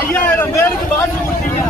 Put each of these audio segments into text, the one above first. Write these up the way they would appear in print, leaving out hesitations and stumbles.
5000 பேருக்கு பாசு கொடுத்தீங்க.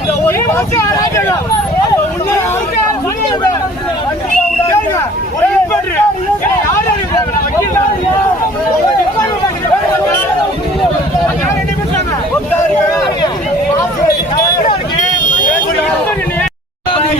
இந்த ஒரு பாசு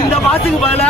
இந்த பாத்துக்கு பதில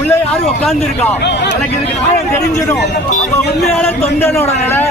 உள்ள யாரும் உட்கார்ந்து இருக்கா எனக்கு இதுக்கு நியாயம் தெரிஞ்சிடும். அப்ப உண்மையான தொண்டனோட நிலை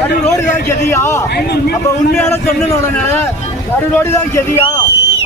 நடுரோடு தான் கெதியா? அப்ப உண்மையான தொண்டனோட நிலை நடுரோடு தான் கெதியா?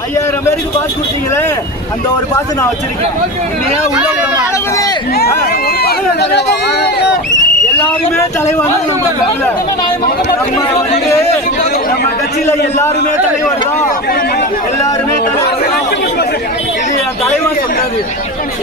5000 பேருக்கு பாஸ் கொடுத்தீங்களே, அந்த ஒரு பாஸ் நான் வச்சிருக்கேன். எல்லாருமே தலைவர் நம்ம கட்சியில எல்லாருமே தலைவர் தான். எல்லாருமே தலைவர் தான். இது என் தலைவர் சொன்னது,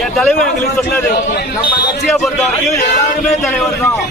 என் தலைவர் எங்களுக்கு சொன்னது. நம்ம கட்சியை பொறுத்த வரைக்கும் எல்லாருமே தலைவர் தான்.